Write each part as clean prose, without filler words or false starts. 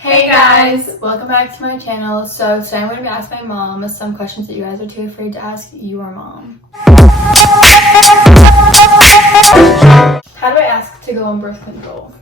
Hey guys, welcome back to my channel. So today I'm going to be asking my mom some questions that you guys are too afraid to ask your mom. How do I ask to go on birth control?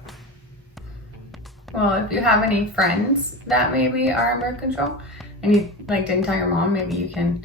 Well, if you have any friends that maybe are on birth control and you didn't tell your mom, maybe you can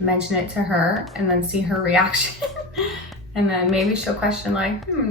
mention it to her and then see her reaction. And then maybe she'll question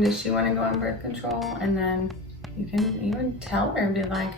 does she want to go on birth control? And then you can even tell her and be like,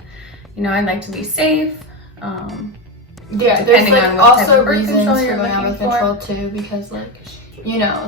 I'd like to be safe. Yeah, there's also reasons for going on birth control too, because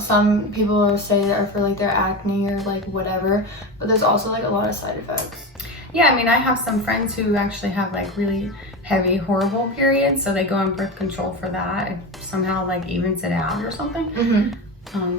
some people say that are for their acne or whatever, but there's also a lot of side effects. Yeah, I have some friends who actually have really heavy, horrible periods, so they go on birth control for that. It somehow evens it out or something. Mm-hmm.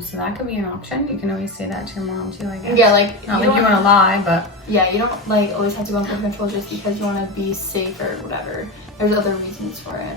So that could be an option. You can always say that to your mom too, I guess. Yeah, not you want to lie, but yeah, you don't always have to go on birth control just because you want to be safe or whatever. There's other reasons for it.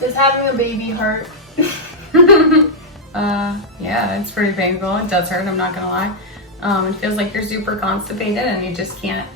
Does having a baby hurt? Yeah, it's pretty painful. It does hurt, I'm not gonna lie. It feels like you're super constipated and you just can't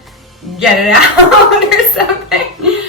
get it out or something.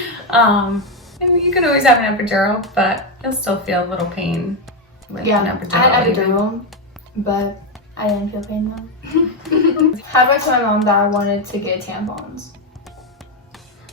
And you can always have an epidural, but you'll still feel a little pain with an epidural. I had epidural, but I didn't feel pain though. How do I tell my mom that I wanted to get tampons?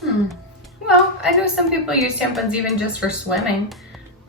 Well, I know some people use tampons even just for swimming.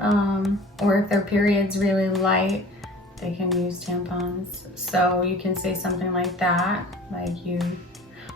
Or if their period's really light, they can use tampons. So you can say something like that,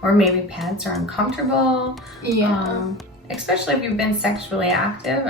or maybe pads are uncomfortable. Yeah. Especially if you've been sexually active,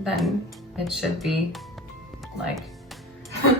then it should be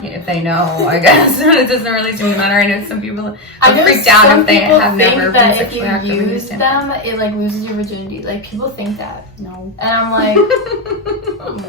if they know, I guess. It doesn't really seem to matter. I know some people are freaked out if they have never been sexually active. If you use them, it loses your virginity. People think that. No. And I'm like,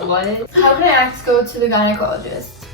what? How can I ask to go to the gynecologist?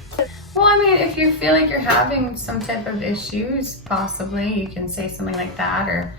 Well, if you feel like you're having some type of issues, possibly you can say something like that, or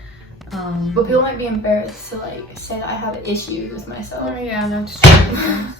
but people might be embarrassed to say that I have an issue with myself. Oh yeah, that's true.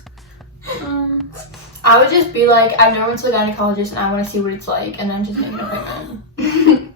I would just be I've never went to the gynecologist and I want to see what it's like, and then just make an appointment. I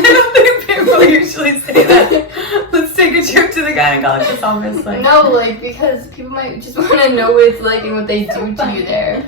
don't think people usually say that. Let's take a trip to the gynecologist's office. No, because people might just want to know what it's like and what they do to you there.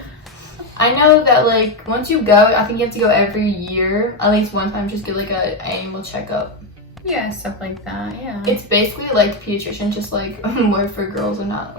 I know that once you go, I think you have to go every year, at least one time, just get an annual checkup. Yeah, stuff like that, yeah. It's basically like pediatrician, just more for girls and not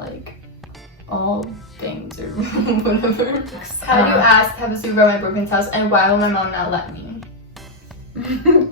all things or whatever. How do you ask to have a sleepover at my boyfriend's house, and why will my mom not let me?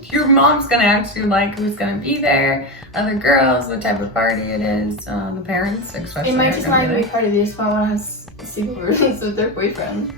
Your mom's gonna ask you who's gonna be there, other girls, what type of party it is, the parents especially. It might just not even be a party, they just might want to have sleepovers with their boyfriend.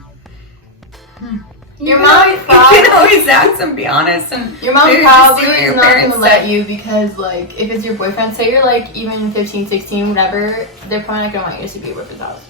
Your mom probably, you can always ask and be honest, and your mom probably is not going to let you because if it's your boyfriend, say you're even 15, 16, whatever, they're probably not going to want you to be at boyfriend's house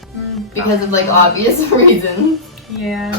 because of obvious reasons. Yeah.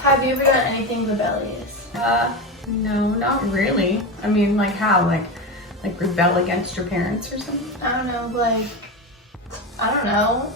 Have you ever done anything rebellious? No, not really. How? Rebel against your parents or something? I don't know,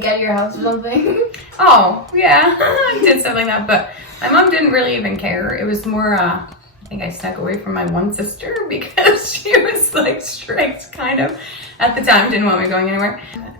get out of your house or something. Oh, yeah, I did something like that, but my mom didn't really even care. It was more, I think I snuck away from my one sister because she was strict, kind of, at the time, didn't want me going anywhere. But,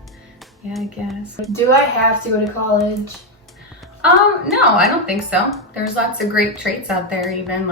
yeah, I guess. Do I have to go to college? No, I don't think so. There's lots of great traits out there, even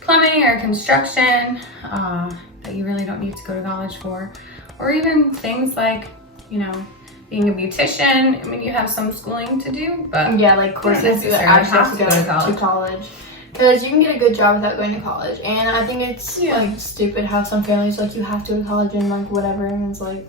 plumbing or construction, that you really don't need to go to college for. Or even things being a beautician. You have some schooling to do, but courses that actually have to go to college. Because you can get a good job without going to college, and I think it's stupid how some families you have to go to college and whatever, and it's I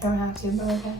don't have to, but okay.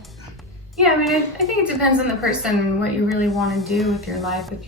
Yeah, I think it depends on the person and what you really want to do with your life. If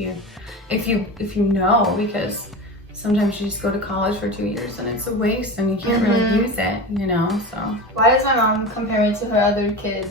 you know, because sometimes you just go to college for 2 years and it's a waste and you can't really use it, so. Why does my mom compare me to her other kids?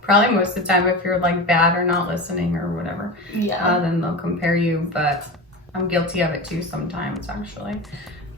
Probably most of the time if you're bad or not listening or whatever. Yeah. Then they'll compare you, but I'm guilty of it too sometimes, actually.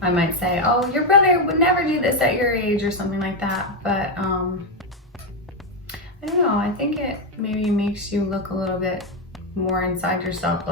I might say, oh, your brother would never do this at your age or something like that, but I don't know, I think it maybe makes you look a little bit more inside yourself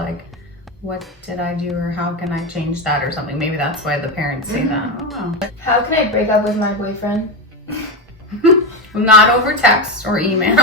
what did I do or how can I change that or something. Maybe that's why the parents say that. I don't know. How can I break up with my boyfriend? Not over text or email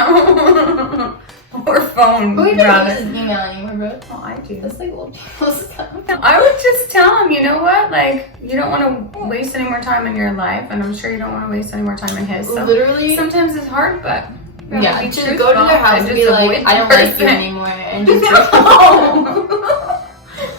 or phone. Who even uses email anymore, bro? Oh, I do. That's like old people stuff. I would just tell him, you know what? Like, you don't want to waste any more time in your life, and I'm sure you don't want to waste any more time in his. So literally, sometimes it's hard, but yeah, just go to their house and be like, I don't like you anymore, and just break up.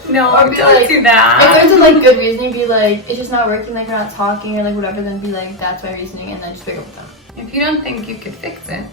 No, or don't like, do that. If there's a like good reasoning, be like, it's just not working, like we're not talking or like whatever, then be like, that's my reasoning, and then just break up with them. If you don't think you could fix it,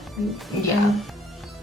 yeah.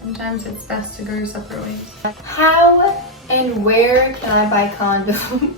Sometimes it's best to go your separate ways. How and where can I buy condoms?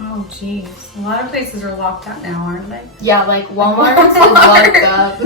Oh jeez, a lot of places are locked up now, aren't they? Yeah, like Walmart is locked up.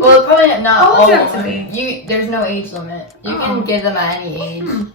Well, probably not all of them. There's no age limit. You can get them at any age.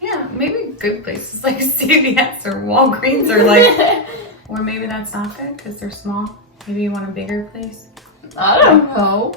Yeah, maybe good places like CVS or Walgreens or like, or maybe that's not good because they're small. Maybe you want a bigger place. I don't know.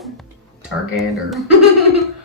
Target or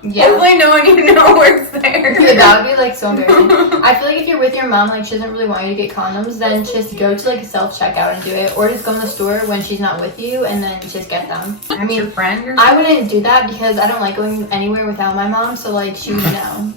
yeah. Hopefully no one you know works there. Yeah, that would be like so embarrassing. I feel like if you're with your mom, like she doesn't really want you to get condoms, then just go to like a self-checkout and do it, or just go in the store when she's not with you and then just get them. I mean, your friend or I wouldn't do that because I don't like going anywhere without my mom, so like she would know.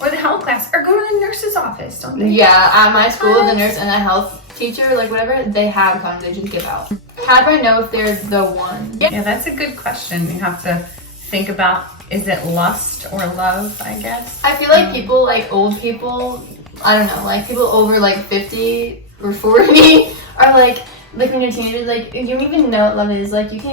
Or the health class, or go to the nurse's office, don't they? Yeah, at my school, the nurse and the health teacher, like whatever, they have condoms, they just give out. How do I know if they're the one? Yeah, that's a good question. You have to think about, is it lust or love, I guess? I feel like people, like old people, I don't know, like people over like 50 or 40 are like when you're teenagers, like you don't even know what love is, like you can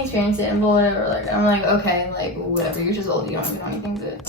experience it and whatever, like I'm like, okay, like whatever, you're just old, you don't even know anything good.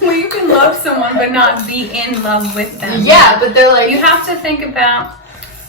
Well, you can love someone but not be in love with them. Yeah, but they're like, you have to think about,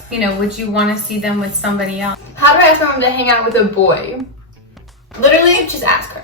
you know, would you want to see them with somebody else? How do I ask my mom to hang out with a boy? Literally, just ask her.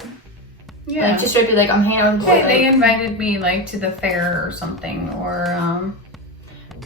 Yeah. Like, just straight be like, I'm hanging out with a boy. Hey, they invited me like to the fair or something, or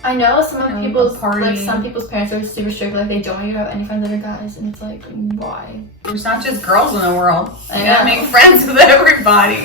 I know some people's parents are super strict, like they don't want you to have any friends that are guys, and it's like, why? There's not just girls in the world. You gotta make friends with everybody.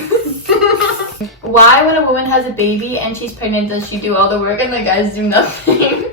Why, when a woman has a baby and she's pregnant, does she do all the work and the guys do nothing?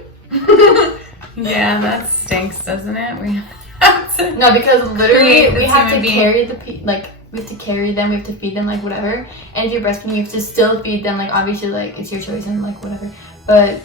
Yeah, that stinks, doesn't it? We have to. No, because literally we have to carry we have to carry them, we have to feed them, like whatever. And if you're breastfeeding, you have to still feed them, like obviously, like it's your choice and like whatever. But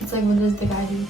it's like, what does the guy do?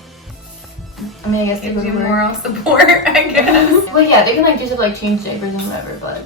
I mean, I guess they give you moral support, I guess. Well, yeah, they can like do stuff like change diapers and whatever, but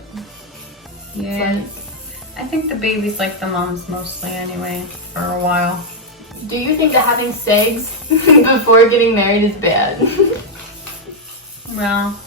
yeah, like, I think the baby's like the moms mostly anyway for a while. Do you think that having sex before getting married is bad? Well,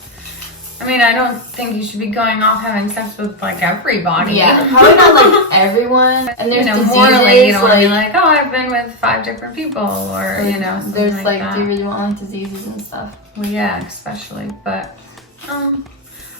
I mean, I don't think you should be going off having sex with like everybody. Yeah, probably not like everyone. And there's morally, you don't want to be like, oh, I've been with 5 different people, or like, you know, there's like that. Do you really want like diseases and stuff? Well, yeah, especially, but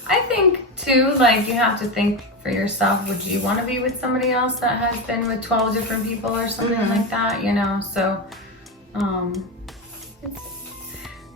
I think too, like you have to think for yourself. Would you want to be with somebody else that has been with 12 different people or something like that? You know, so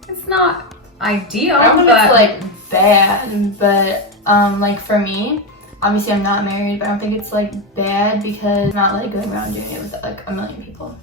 it's not ideal, I don't think but it's like bad, but like for me, obviously I'm not married, but I don't think it's like bad because I'm not like going around doing it with like a million people.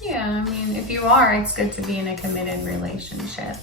Yeah, I mean, if you are, it's good to be in a committed relationship.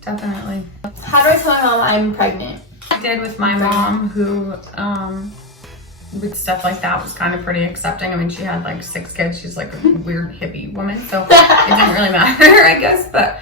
Definitely. How do I tell my mom I'm pregnant? I did with my mom, who with stuff like that was kind of pretty accepting. I mean, she had like 6 kids. She's like a weird hippie woman, so it didn't really matter, I guess. But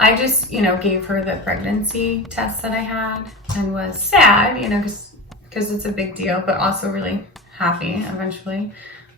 I just, you know, gave her the pregnancy test that I had and was sad, you know, because it's a big deal, but also really happy eventually.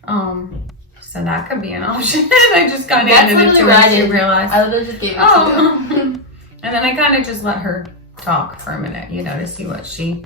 So that could be an option. I just kind of handed it to her and she realized. I literally just gave it to you. And then I kind of just let her talk for a minute, you know, to see what she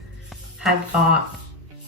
had thought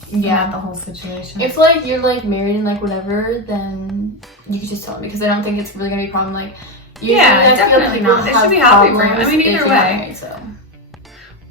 about the whole situation. If like you're like married and like whatever, then you can just tell me, because I don't think it's really gonna be a problem. Like, yeah, definitely not. They should be happy for you. I mean, either way. Married, so.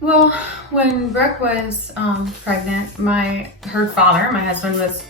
Well, when Brooke was pregnant, her father, my husband, was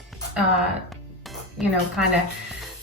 you know, kind of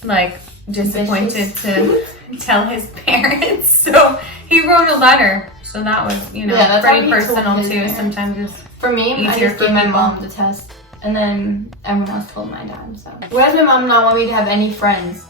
like disappointed to tell his parents, so he wrote a letter. So that was, you know, pretty personal too. Sometimes it's for me, I just gave my mom the test And then everyone else told my dad, so. Why does my mom not want me to have any friends?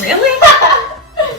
Really?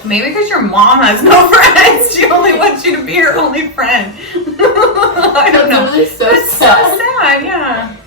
Maybe because your mom has no friends. She only wants you to be her only friend. I don't know. Really so That's sad. so sad, yeah.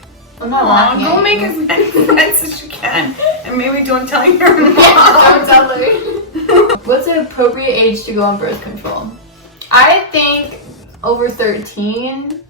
I'm not laughing Go at make you. as many friends as you can. And maybe don't tell your mom. Yeah, don't tell her. What's an appropriate age to go on birth control? I think over 13.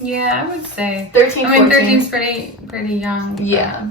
Yeah, I would say 13, 14. 13's pretty young. Yeah.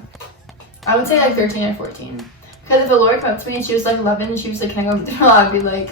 I would say like 13 and 14. Because if a lawyer came up to me and she was like 11 and she was like, can I go on birth control? I'd be like,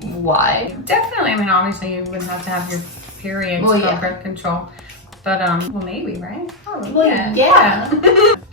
why? Definitely. I mean, obviously you wouldn't have to have your period to go on birth control. But, well, maybe, right? Oh, well, yeah.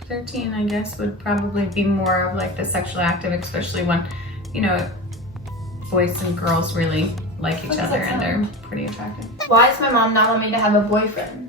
13, I guess, would probably be more of like the sexually active, especially when, you know, boys and girls really like each other and they're pretty attractive. Why does my mom not want me to have a boyfriend?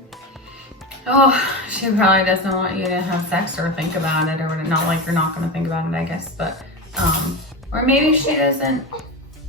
Oh, she probably doesn't want you to have sex or think about it, or not like you're not going to think about it, I guess. But, or maybe she doesn't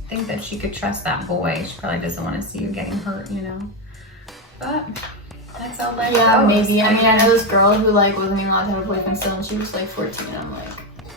think that she could trust that boy. She probably doesn't want to see you getting hurt, you know. But that's all life goes. Maybe. I mean, I know this girl who like wasn't even allowed to have a boyfriend still, and she was like 14. And I'm like,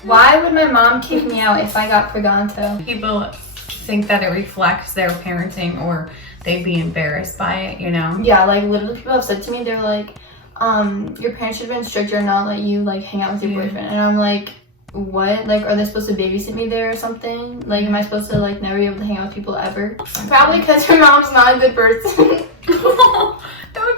why would my mom kick me out if I got pregante? People think that it reflects their parenting, or they'd be embarrassed by it, you know? Yeah, like literally people have said to me, they're like, your parents should have been stricter and not let you like hang out with your boyfriend. And I'm like, what? Like, are they supposed to babysit me there or something? Like, am I supposed to like never be able to hang out with people ever? Probably because your mom's not a good person. That would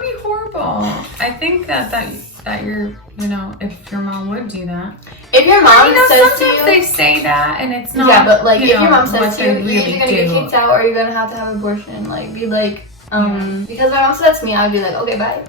be horrible. I think that you're, you know, if your mom would do that. If your mom says to you, sometimes they say that and it's not. Yeah, but like if know, your mom says to you, really you're either gonna get kicked out or you're gonna have to have an abortion. Like, be like, because my mom said that to me, I'd be like, okay, bye.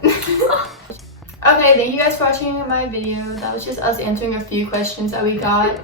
Okay, thank you guys for watching my video. That was just us answering a few questions that we got.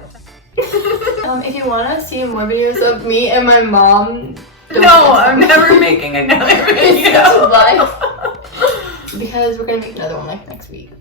If you want to see more videos of me and my mom, no, I'm never making another video. Because we're gonna make another one like next week.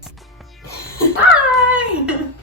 Bye.